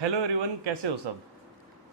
Hello everyone, कैसे हो सब।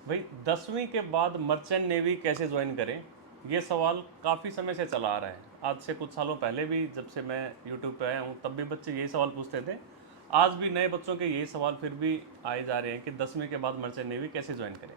भाई 10वीं के बाद मर्चेंट नेवी कैसे ज्वाइन करें, ये सवाल काफ़ी समय से चला आ रहा है। आज से कुछ सालों पहले भी जब से मैं यूट्यूब पे आया हूँ तब भी बच्चे यही सवाल पूछते थे। आज भी नए बच्चों के यही सवाल फिर भी आए जा रहे हैं कि 10वीं के बाद मर्चेंट नेवी कैसे ज्वाइन करें।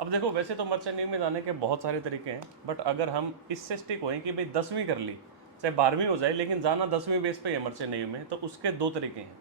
अब देखो, वैसे तो मर्चेंट नेवी में जाने के बहुत सारे तरीके हैं, बट अगर हम इससे स्टिक होएं कि भाई 10वीं कर ली, चाहे 12वीं हो जाए, लेकिन जाना 10वीं बेस पे है मर्चेंट नेवी में, तो उसके दो तरीके हैं।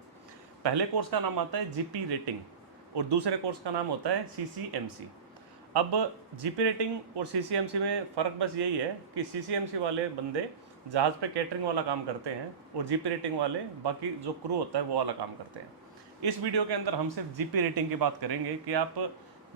पहले कोर्स का नाम आता है जीपी रेटिंग और दूसरे कोर्स का नाम होता है सीसीएमसी। अब जीपी रेटिंग और सीसीएमसी में फ़र्क बस यही है कि सीसीएमसी वाले बंदे जहाज़ पे कैटरिंग वाला काम करते हैं और जीपी रेटिंग वाले बाकी जो क्रू होता है वो वाला काम करते हैं। इस वीडियो के अंदर हम सिर्फ जीपी रेटिंग की बात करेंगे कि आप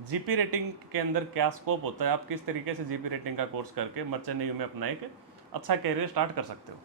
जीपी रेटिंग के अंदर क्या स्कोप होता है, आप किस तरीके से जीपी रेटिंग का कोर्स करके मर्चेंट नेवी में अपना एक अच्छा कैरियर स्टार्ट कर सकते हो।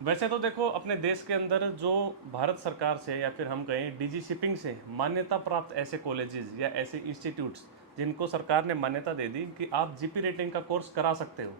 वैसे तो देखो, अपने देश के अंदर जो भारत सरकार से या फिर हम कहें डीजी शिपिंग से मान्यता प्राप्त ऐसे कॉलेजेस या ऐसे इंस्टीट्यूट्स जिनको सरकार ने मान्यता दे दी कि आप जीपी रेटिंग का कोर्स करा सकते हो,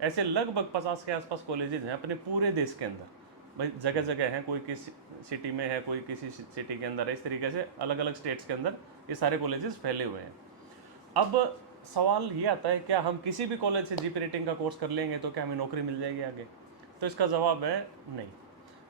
ऐसे लगभग 50 के आसपास कॉलेजेस हैं अपने पूरे देश के अंदर। भाई जगह जगह हैं, कोई किसी सिटी में है, कोई किसी सिटी के अंदर है। इस तरीके से अलग अलग स्टेट्स के अंदर ये सारे कॉलेजेस फैले हुए हैं। अब सवाल ये आता है, क्या हम किसी भी कॉलेज से जीपी रेटिंग का कोर्स कर लेंगे तो क्या हमें नौकरी मिल जाएगी आगे? तो इसका जवाब है नहीं,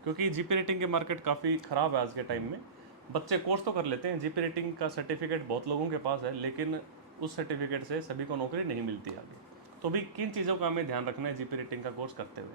क्योंकि जीपी रेटिंग की मार्केट काफ़ी ख़राब है आज के टाइम में। बच्चे कोर्स तो कर लेते हैं, जीपी रेटिंग का सर्टिफिकेट बहुत लोगों के पास है, लेकिन उस सर्टिफिकेट से सभी को नौकरी नहीं मिलती आगे। तो भी किन चीज़ों का हमें ध्यान रखना है जीपी रेटिंग का कोर्स करते हुए?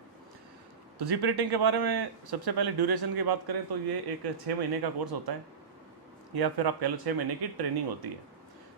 तो जीपी रेटिंग के बारे में सबसे पहले ड्यूरेशन की बात करें तो ये एक 6 महीने का कोर्स होता है, या फिर आप कह लो 6 महीने की ट्रेनिंग होती है।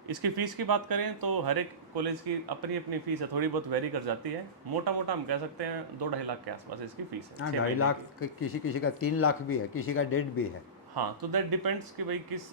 इसकी फ़ीस की बात करें तो हर एक कॉलेज की अपनी अपनी फ़ीस है, थोड़ी बहुत वेरी कर जाती है। मोटा मोटा हम कह सकते हैं 2-2.5 लाख के आसपास इसकी फ़ीस है हाँ, 6 महीने 2.5 लाख की। किसी किसी का 3 लाख भी है, किसी का 1.5 भी है। हाँ, तो दैट डिपेंड्स कि भाई किस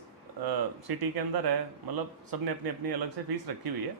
सिटी के अंदर है, मतलब सब ने अपनी अपनी अलग से फ़ीस रखी हुई है।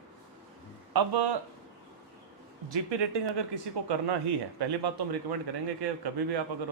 अब जीपी रेटिंग अगर किसी को करना ही है, पहली बात तो हम रिकमेंड करेंगे कि कभी भी आप अगर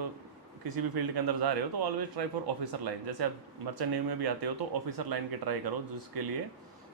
किसी भी फील्ड के अंदर जा रहे हो तो always try for officer line. जैसे आप मर्चेंट नेवी में भी आते हो तो ऑफिसर लाइन की ट्राई करो, जिसके लिए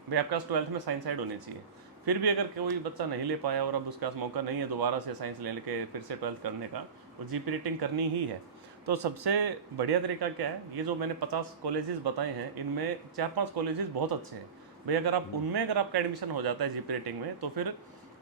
भाई आपके पास 12th में साइंस साइड होनी चाहिए। फिर भी अगर कोई बच्चा नहीं ले पाया और अब उसके पास मौका नहीं है दोबारा से साइंस ले के फिर से 12th करने का, वो जीपी रेटिंग करनी ही है। तो सबसे बढ़िया तरीका क्या है, ये जो मैंने 50 कॉलेजेस बताए हैं इनमें 4-5 कॉलेजेस बहुत अच्छे हैं। भाई अगर आप उनमें अगर आपका एडमिशन हो जाता है जीपी रेटिंग में, तो फिर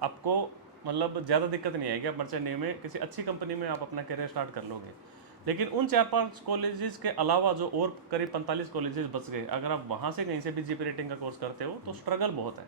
आपको मतलब ज़्यादा दिक्कत नहीं आएगी। आप मर्चेंट नेवी में किसी अच्छी कंपनी में आप अपना करियर स्टार्ट कर लोगे। लेकिन उन 4-5 कॉलेजेस के अलावा जो और करीब 45 कॉलेजेस बच गए, अगर आप वहाँ से कहीं से भी जीपी रेटिंग का कोर्स करते हो तो स्ट्रगल बहुत है।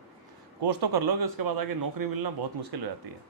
कोर्स तो कर लोगे, उसके बाद आगे नौकरी मिलना बहुत मुश्किल हो जाती है।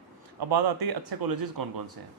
अब बात आती है अच्छे कॉलेजेस कौन कौन से हैं।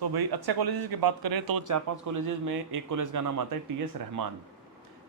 तो भाई अच्छे कॉलेजेस की बात करें तो 4-5 कॉलेजेस में एक कॉलेज का नाम आता है टीएस रहमान।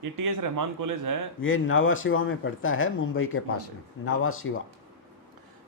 ये टीएस रहमान कॉलेज है ये नावा शिवा में पड़ता है, मुंबई के पास मुंबई। में नावा शिवा।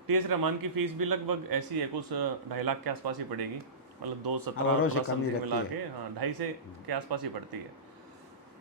टीएस रहमान की फ़ीस भी लगभग ऐसी है, कुछ 2.5 लाख के आसपास ही पड़ेगी, मतलब 217 औरों से प्लस कम ही समथिंग रहती मिला है। के, हाँ 2.5 से के आसपास ही पड़ती है।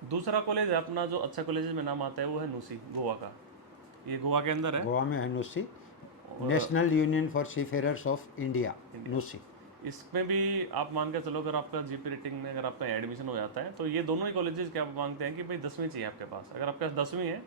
दूसरा कॉलेज है अपना जो अच्छा कॉलेज में नाम आता है वो है नूसी, गोवा का। ये गोवा के अंदर है। गोवा में है नुसी, और national union for seafarers of India, India, NUSI. इसमें भी आप मान के चलो, अगर आपका जीपी रेटिंग में अगर आपका एडमिशन हो जाता है तो ये दोनों ही कॉलेजेस क्या मांगते हैं कि भाई 10वीं चाहिए आपके पास। अगर आपके पास 10वीं है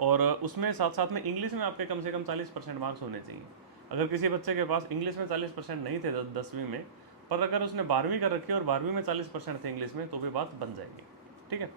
और उसमें साथ साथ में इंग्लिश में आपके कम से कम 40% मार्क्स होने चाहिए। अगर किसी बच्चे के पास इंग्लिश में 40% नहीं थे 10वीं में, पर अगर उसने 12वीं कर रखी है और 12वीं में 40% थे इंग्लिश में, तो भी बात बन जाएगी। ठीक है।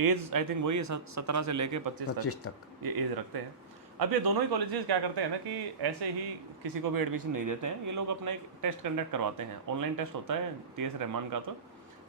एज आई थिंक वही है 17 से लेके 25 तक 25 तक। ये एज रखते हैं। अब ये दोनों ही कॉलेजेस क्या करते हैं ना कि ऐसे ही किसी को भी एडमिशन नहीं देते हैं, ये लोग अपना एक टेस्ट कंडक्ट करवाते हैं। ऑनलाइन टेस्ट होता है टीएस रहमान का। तो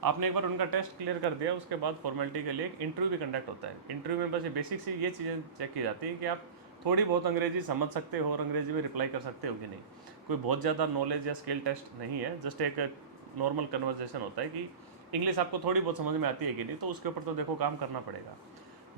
आपने एक बार उनका टेस्ट क्लियर कर दिया, उसके बाद फॉर्मेलिटी के लिए एक इंटरव्यू भी कंडक्ट होता है। इंटरव्यू में बस ये बेसिक सी ये चीज़ें चेक की जाती है कि आप थोड़ी बहुत अंग्रेजी समझ सकते हो और अंग्रेजी में रिप्लाई कर सकते हो कि नहीं। कोई बहुत ज़्यादा नॉलेज या स्किल टेस्ट नहीं है, जस्ट एक नॉर्मल कन्वर्जेशन होता है कि इंग्लिश आपको थोड़ी बहुत समझ में आती है कि नहीं। तो उसके ऊपर तो देखो काम करना पड़ेगा।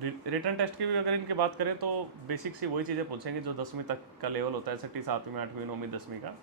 रिटर्न टेस्ट की भी अगर इनकी बात करें तो बेसिक सी वही चीज़ें पूछेंगे जो 10वीं तक का लेवल होता है, 6वीं 7वीं 8वीं 9वीं 10वीं का।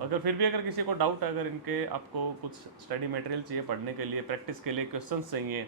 अगर फिर भी अगर किसी को डाउट है, अगर इनके आपको कुछ स्टडी मटेरियल चाहिए पढ़ने के लिए, प्रैक्टिस के लिए क्वेश्चंस चाहिए,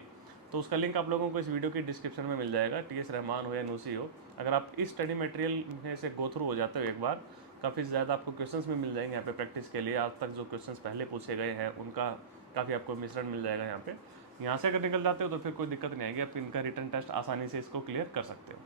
तो उसका लिंक आप लोगों को इस वीडियो की डिस्क्रिप्शन में मिल जाएगा। टीएस रहमान हो या नूसी हो, अगर आप इस स्टडी मटेरियल में से गो थ्रू हो जाते हो एक बार, काफ़ी ज़्यादा आपको क्वेश्चंस भी मिल जाएंगे यहाँ पे प्रैक्टिस के लिए। आज तक जो क्वेश्चंस पहले पूछे गए हैं उनका काफ़ी आपको मिश्रण मिल जाएगा यहाँ पे। यहाँ से अगर निकल जाते हो तो फिर कोई दिक्कत नहीं आएगी, आप इनका रिटर्न टेस्ट आसानी से इसको क्लियर कर सकते हो।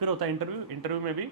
फिर होता है इंटरव्यू। इंटरव्यू में भी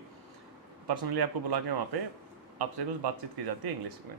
पर्सनली आपको बुला के वहाँ पे आपसे कुछ बातचीत की जाती है इंग्लिश में।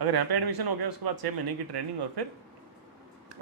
अगर यहाँ पे एडमिशन हो गया उसके बाद 6 महीने की ट्रेनिंग और फिर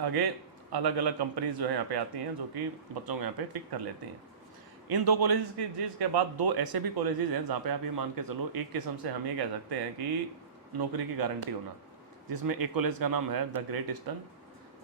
आगे अलग अलग कंपनीज जो है यहाँ पे आती हैं जो कि बच्चों को यहाँ पे पिक कर लेती हैं। इन दो कॉलेजेस की चीज़ के बाद दो ऐसे भी कॉलेजेस हैं जहाँ पे आप ये मान के चलो एक किस्म से हम ये कह सकते हैं कि नौकरी की गारंटी होना, जिसमें एक कॉलेज का नाम है द ग्रेट ईस्टर्न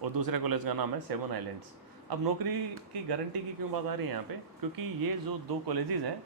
और दूसरे कॉलेज का नाम है सेवन आइलैंड्स। अब नौकरी की गारंटी की क्यों बात आ रही है यहाँ पे, क्योंकि ये जो दो कॉलेजेस हैं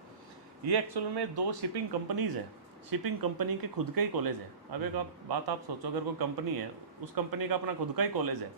ये एक्चुअल में दो शिपिंग कंपनीज हैं, शिपिंग कंपनी के खुद का ही कॉलेज है। अब एक बात आप सोचो, अगर कोई कंपनी है, उस कंपनी का अपना खुद का ही कॉलेज है,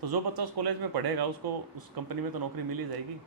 तो जो बच्चा उस कॉलेज में पढ़ेगा उसको उस कंपनी में तो नौकरी मिल ही जाएगी।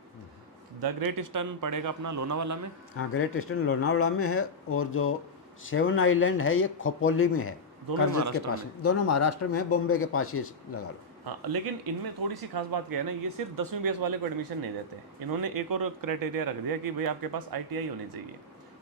द ग्रेट ईस्टर्न पड़ेगा अपना लोनावाला में। हाँ, ग्रेट ईस्टर्न लोनावला में है, और जो सेवन आइलैंड है ये खोपोली में है, दोनों करजत के महाराष्ट्र पास में। में। दोनों महाराष्ट्र में है, बॉम्बे के पास ही लगा लो। हाँ, लेकिन इनमें थोड़ी सी खास बात क्या है ना, ये सिर्फ 10वीं बेस वाले को एडमिशन नहीं देते। इन्होंने एक और क्राइटेरिया रख दिया कि भाई आपके पास ITI होनी चाहिए।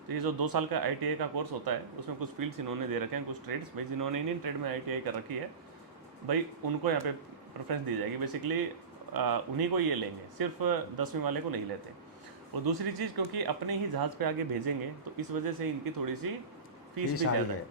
तो ये जो 2 साल का ITI का कोर्स होता है उसमें कुछ फील्ड्स इन्होंने दे रखे हैं, कुछ ट्रेड्स। भाई जिन्होंने इंडियन ट्रेड में ITI कर रखी है, भाई उनको यहाँ पे प्रेफरेंस दी जाएगी। बेसिकली उन्हीं को ये लेंगे, सिर्फ 10वीं वाले को नहीं लेते। और दूसरी चीज़, क्योंकि अपने ही जहाज़ पे आगे भेजेंगे तो इस वजह से इनकी थोड़ी सी फीस भी फीस हाई ज़्यादा है। है।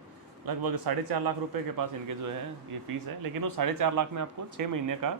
लगभग 4.5 लाख रुपए के पास इनके जो है ये फीस है। लेकिन वो 4.5 लाख में आपको 6 महीने का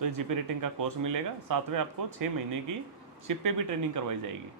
तो ये GP रेटिंग का कोर्स मिलेगा, साथ में आपको 6 महीने की शिप पे भी ट्रेनिंग करवाई जाएगी।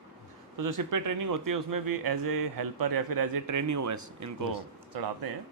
तो जो शिप पे ट्रेनिंग होती है उसमें भी एज ए हेल्पर या फिर एज ए ट्रेनी OS इनको चढ़ाते हैं।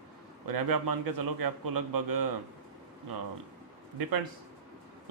और यहाँ पे आप मान के चलो कि आपको लगभग डिपेंड्स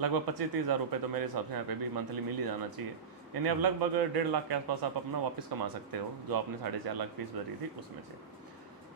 लगभग 25-30 हज़ार रुपये तो मेरे हिसाब से यहाँ पे भी मंथली मिल ही जाना चाहिए। यानी अब लगभग 1.5 लाख के आसपास आप अपना वापस कमा सकते हो जो आपने 4.5 लाख फीस भरी थी उसमें से।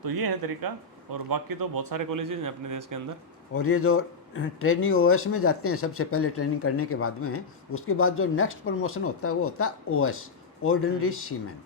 तो ये है तरीका। और बाकी तो बहुत सारे कॉलेजेस हैं अपने देश के अंदर। और ये जो ट्रेनिंग OS में जाते हैं, सबसे पहले ट्रेनिंग करने के बाद में, उसके बाद जो नेक्स्ट प्रमोशन होता है वो होता है OS, ऑर्डिनरी सीमैन।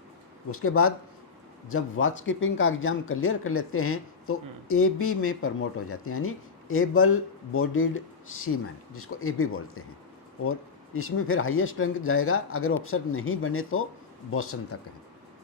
उसके बाद जब वॉच कीपिंग का एग्ज़ाम क्लियर कर लेते हैं तो AB में प्रमोट हो जाते हैं, यानी एबल बॉडीड सीमैन, जिसको AB बोलते हैं। और इसमें फिर हाईएस्ट रैंक जाएगा, अगर ऑफिसर नहीं बने तो बोसन तक है,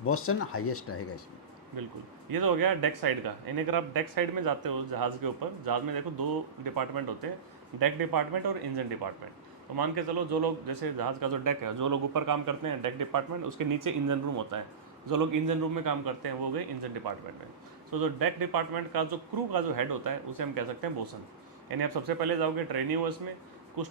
बोसन हाईएस्ट रहेगा इसमें। बिल्कुल, ये तो हो गया डेक साइड का। यानी अगर आप डेक साइड में जाते हो जहाज़ के ऊपर, जहाज़ में देखो 2 डिपार्टमेंट होते हैं, डेक डिपार्टमेंट और इंजन डिपार्टमेंट। तो मान के चलो जो लोग, जैसे जहाज़ का जो डेक है, जो लोग ऊपर काम करते हैं डेक डिपार्टमेंट, उसके नीचे इंजन रूम होता है। जो लोग इंजन रूम में काम करते हैं वो गए इंजन डिपार्टमेंट में। सो जो डेक डिपार्टमेंट का जो क्रू का जो हेड होता है उसे हम कह सकते हैं बोसन। यानी आप सबसे पहले जाओगे ट्रेनी OS में, कुछ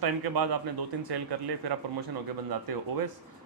टाइम के बाद आपने 2-3 सेल कर लिए, फिर आप प्रमोशन होकर बन जाते हो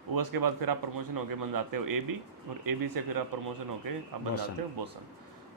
OS के बाद फिर आप प्रमोशन होकर बन जाते हो AB, और AB से फिर आप प्रमोशन होकर आप बन जाते हो बोसन।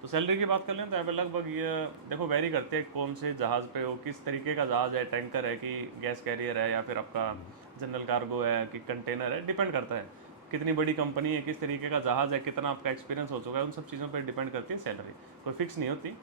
तो सैलरी की बात कर लें तो यहाँ पे लगभग ये देखो वेरी करती है कौन से जहाज़ पे हो, किस तरीके का जहाज़ है, टैंकर है कि गैस कैरियर है या फिर आपका जनरल कार्गो है कि कंटेनर है, डिपेंड करता है। कितनी बड़ी कंपनी है, किस तरीके का जहाज़ है, कितना आपका एक्सपीरियंस हो चुका है, उन सब चीज़ों पर डिपेंड करती है सैलरी। कोई फिक्स नहीं होती।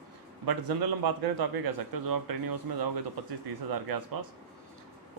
बट जनरल हम बात करें तो आप ये कह सकते हो जो आप ट्रेनिंग उसमें जाओगे तो 25-30 हज़ार के आसपास।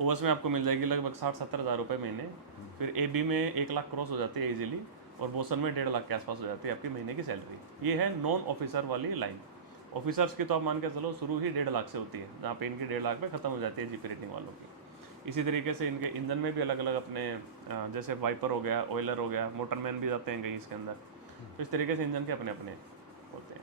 OS में आपको मिल जाएगी लगभग 60-70 हज़ार रुपये महीने। फिर AB में 1 लाख क्रॉस हो जाती है इजीली, और बोसन में 1.5 लाख के आसपास हो जाती है आपकी महीने की सैलरी। ये है नॉन ऑफिसर वाली लाइन। ऑफिसर्स की तो आप मान के चलो शुरू ही 1.5 लाख से होती है, जहाँ पे इनकी 1.5 लाख में ख़त्म हो जाती है GP रेटिंग वालों की। इसी तरीके से इनके इंजन में भी अलग अलग अपने जैसे वाइपर हो गया, ऑयलर हो गया, मोटरमैन भी जाते हैं कहीं इसके अंदर। तो इस तरीके से इंजन के अपने अपने होते हैं।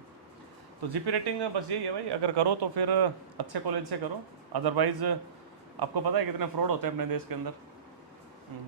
तो GP रेटिंग बस यही है भाई, अगर करो तो फिर अच्छे कॉलेज से करो। अदरवाइज़ आपको पता है कितने फ्रॉड होते हैं अपने देश के अंदर।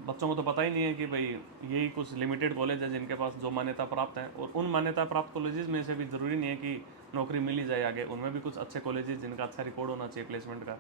बच्चों को तो पता ही नहीं है कि भाई यही कुछ लिमिटेड कॉलेज है जिनके पास जो मान्यता प्राप्त है, और उन मान्यता प्राप्त कॉलेजेस में से भी ज़रूरी नहीं है कि नौकरी मिल ही जाए आगे। उनमें भी कुछ अच्छे कॉलेजेस जिनका अच्छा रिकॉर्ड होना चाहिए प्लेसमेंट का,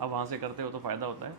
आप वहाँ से करते हो तो फ़ायदा होता है।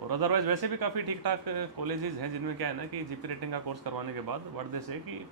और अदरवाइज़ वैसे भी काफ़ी ठीक ठाक कॉलेजेस हैं जिनमें क्या है ना कि GP रेटिंग का कोर्स करवाने के बाद वर्दे से कि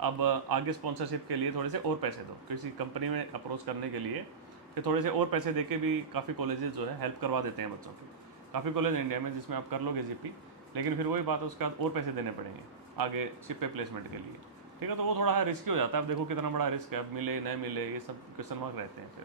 अब आगे स्पॉन्सरशिप के लिए थोड़े से और पैसे दो, किसी कंपनी में अप्रोच करने के लिए फिर थोड़े से और पैसे दे के भी काफ़ी कॉलेजेस जो है हेल्प करवा देते हैं बच्चों की। काफ़ी कॉलेज इंडिया में जिसमें आप कर लोगे GP, लेकिन फिर वही बात है उसके बाद और पैसे देने पड़ेंगे आगे शिप पे प्लेसमेंट के लिए। ठीक है, तो वो थोड़ा रिस्की हो जाता है। अब देखो कितना बड़ा रिस्क है, अब मिले न मिले ये सब क्वेश्चन मार्क रहते हैं फिर।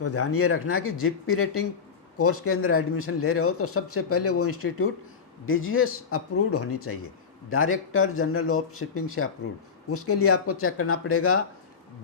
तो ध्यान ये रखना कि GP रेटिंग कोर्स के अंदर एडमिशन ले रहे हो तो सबसे पहले वो इंस्टीट्यूट DGS अप्रूव्ड होनी चाहिए, डायरेक्टर जनरल ऑफ शिपिंग से अप्रूव्ड। उसके लिए आपको चेक करना पड़ेगा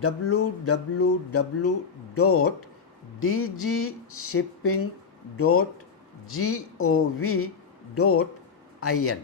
www.dgshipping.gov.in।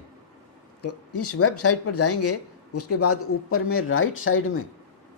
तो इस वेबसाइट पर जाएंगे, उसके बाद ऊपर में राइट साइड में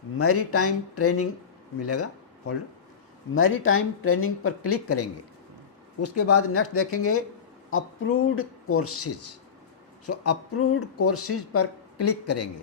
मैरी टाइम ट्रेनिंग मिलेगा, होल्ड, मैरी टाइम ट्रेनिंग पर क्लिक करेंगे। उसके बाद नेक्स्ट देखेंगे अप्रूव्ड कोर्सेज, सो अप्रूव्ड कोर्सेज पर क्लिक करेंगे।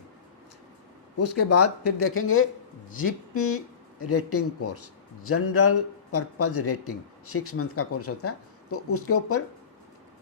उसके बाद फिर देखेंगे GP rating course, general purpose rating, 6 month का कोर्स होता है, तो उसके ऊपर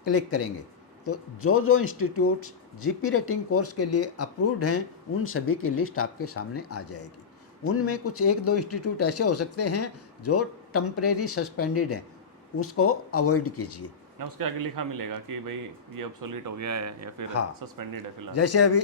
क्लिक करेंगे तो जो जो इंस्टीट्यूट्स जीपी रेटिंग कोर्स के लिए अप्रूव्ड हैं उन सभी की लिस्ट आपके सामने आ जाएगी। उनमें कुछ एक दो इंस्टीट्यूट ऐसे हो सकते हैं जो टेम्परेरी सस्पेंडेड हैं, उसको अवॉइड कीजिए। ना उसके आगे लिखा मिलेगा कि भाई ये ऑब्सोलीट हो गया है या फिर हाँ। सस्पेंडेड है फिलहाल। जैसे अभी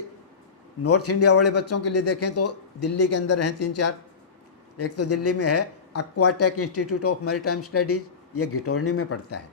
नॉर्थ इंडिया वाले बच्चों के लिए देखें तो दिल्ली के अंदर हैं 3-4। एक तो दिल्ली में है Aquatech institute of maritime studies, ये घिटोरनी में पड़ता है।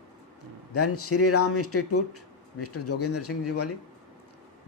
Then Shri Ram institute mister Jogendra Singh ji वाली,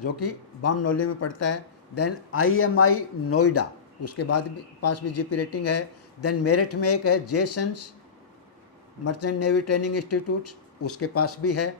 जो कि बामनौली में पड़ता है। देन IMI नोएडा, उसके बाद भी पास भी जीपी रेटिंग है। देन मेरठ में एक है Jason's merchant navy training institute, उसके पास भी है।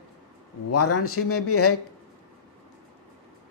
वाराणसी में भी है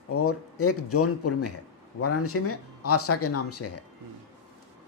और एक जौनपुर में है। वाराणसी में आशा के नाम से है,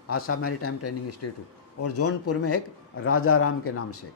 आशा मैरीटाइम ट्रेनिंग इंस्टीट्यूट, और जौनपुर में एक राजा राम के नाम से,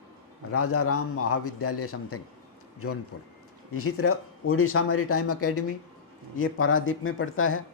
राजा राम महाविद्यालय समथिंग जौनपुर। इसी तरह ओडिशा मैरीटाइम एकेडमी, ये पारादीप में पड़ता है।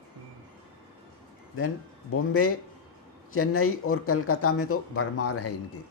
देन बॉम्बे, चेन्नई और कलकत्ता में तो भरमार है इनकी,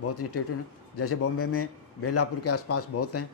बहुत इंस्टीट्यूट। जैसे बॉम्बे में बेलापुर के आसपास बहुत हैं,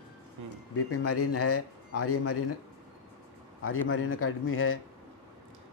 BP मरीन है, आर्य मरीन एकेडमी है।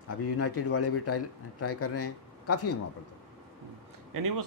अभी यूनाइटेड वाले भी ट्राई कर रहे हैं, काफ़ी है वहाँ पर तो। यानी वो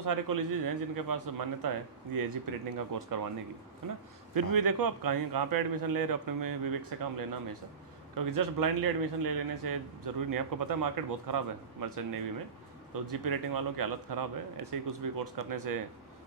सारे कॉलेजेस हैं जिनके पास मान्यता है ये जीपी रेटिंग का कोर्स करवाने की, है ना। फिर भी देखो आप कहाँ पे एडमिशन ले रहे हो, अपने में विवेक से काम लेना हमेशा, क्योंकि जस्ट ब्लाइंडली एडमिशन ले लेने से ज़रूरी नहीं है। आपको पता है मार्केट बहुत ख़राब है मर्चेंट नेवी में, तो जीपी रेटिंग वालों की हालत ख़राब है। ऐसे ही कुछ भी कोर्स करने से,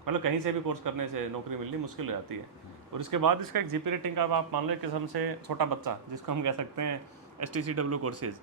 मतलब कहीं से भी कोर्स करने से नौकरी मिलनी मुश्किल हो जाती है। और इसके बाद इसका एक जीपी रेटिंग का आप मान लो कि सबसे छोटा बच्चा जिसको हम कह सकते हैं STCW कोर्सेज,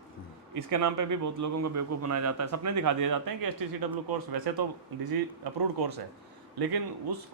इसके नाम पे भी बहुत लोगों को बेवकूफ़ बनाया जाता है। सपने दिखा दिए जाते हैं कि STCW कोर्स वैसे तो DG अप्रूव्ड कोर्स है, लेकिन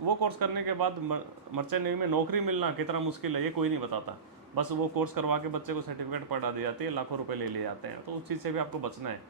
वो कोर्स करने के बाद मर्चेंट नेवी में नौकरी मिलना कितना मुश्किल है ये कोई नहीं बताता। बस वो कोर्स करवा के बच्चे को सर्टिफिकेट पढ़ा दी जाती है, लाखों रुपए ले लिए जाते हैं। तो उस चीज़ से भी आपको बचना है।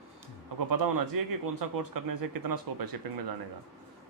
आपको पता होना चाहिए कि कौन सा कोर्स करने से कितना स्कोप है शिपिंग में जाने का।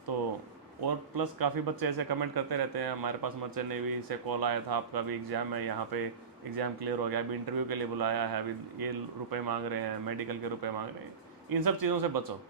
तो और प्लस काफ़ी बच्चे ऐसे कमेंट करते रहते हैं, हमारे पास मर्चेंट नेवी से कॉल आया था, आपका भी एग्ज़ाम है, यहाँ पे एग्ज़ाम क्लियर हो गया, अभी इंटरव्यू के लिए बुलाया है, अभी ये रुपए मांग रहे हैं, मेडिकल के रुपए मांग रहे हैं। इन सब चीज़ों से बचो।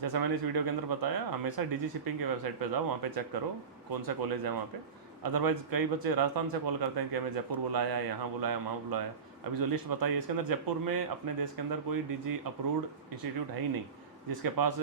जैसा मैंने इस वीडियो के अंदर बताया, हमेशा DG शिपिंग की वेबसाइट पे जाओ, वहाँ पे चेक करो कौन सा कॉलेज है वहाँ पे। अदरवाइज़ कई बच्चे राजस्थान से कॉल करते हैं कि हमें जयपुर बुलाया है, यहाँ बुलाया, वहाँ बुलाया। अभी जो लिस्ट बताई है इसके अंदर जयपुर में अपने देश के अंदर कोई DG अप्रूव्ड इंस्टीट्यूट है ही नहीं जिसके पास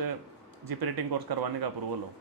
जीपी रेटिंग कोर्स करवाने का अप्रूवल हो।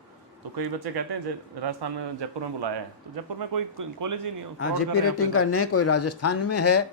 तो कई बच्चे कहते हैं राजस्थान में जयपुर में बुलाया है, तो जयपुर में कोई कॉलेज ही नहीं हो। हाँ, जीपी रेटिंग का नहीं कोई राजस्थान में है,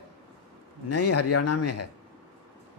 नहीं हरियाणा में है।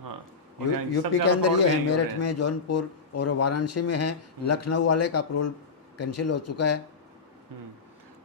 हाँ, यूपी के अंदर ये है, मेरठ में, जौनपुर और वाराणसी में है। लखनऊ वाले का अप्रूवल कैंसिल हो चुका है।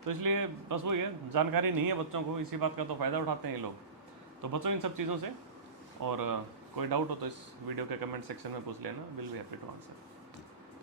तो इसलिए बस वही है, जानकारी नहीं है बच्चों को, इसी बात का तो फ़ायदा उठाते हैं ये लोग। तो बच्चों इन सब चीज़ों से, और कोई डाउट हो तो इस वीडियो के कमेंट सेक्शन में पूछ लेना, will be happy to answer.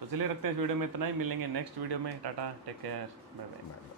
तो चलिए रखते हैं इस वीडियो में इतना ही, मिलेंगे नेक्स्ट वीडियो में। Ta-ta, take care, bye bye.